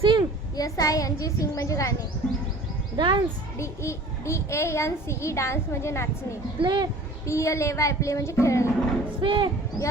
Singh. SING Singh म्हणजे गाणे. Dance. DANCE dance म्हणजे नाचणे. प्ले. PLAY प्ले म्हणजे खेळणे. स्वे.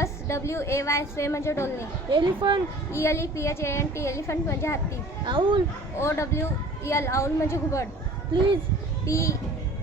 SWAY स्वे म्हणजे डोलणे. एलिफंट. ELEPHANT एलिफंट म्हणजे हत्ती. आऊल. OWL आऊल म्हणजे घुबड. प्लीज.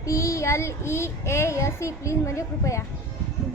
PLEASE प्लीज म्हणजे कृपया.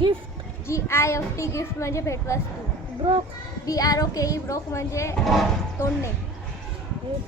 गिफ्ट. GIFT गिफ्ट म्हणजे भेटवस्तू. ब्रोक. BROKE ब्रोक म्हणजे तोडणे.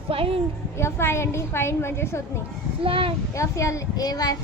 फाइंड. FIND फाइंड म्हणजे शोधणे. फ्लाय. FLY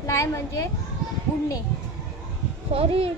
फ्लाय म्हणजे उडणे. सॉरी.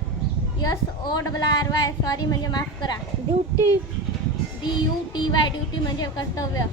SORRY सॉरी म्हणजे माफ करा. ड्युटी. DUTY ड्युटी म्हणजे कर्तव्य.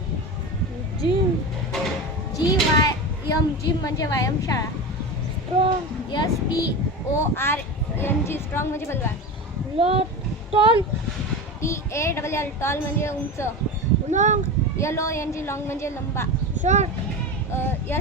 जिम. GYM जिम म्हणजे व्यायामशाळा. स्ट्रॉंग. STORNG स्ट्रॉंग म्हणजे बलवान. लॉट. टॉल. TALL टॉल म्हणजे उंच. लॉंग. LONG लॉंग म्हणजे लंबा. शॉर्ट.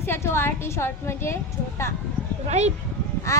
SHORT शॉर्ट म्हणजे छोटा. राईट.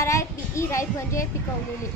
RIPE राईप म्हणजे पिकवलेले.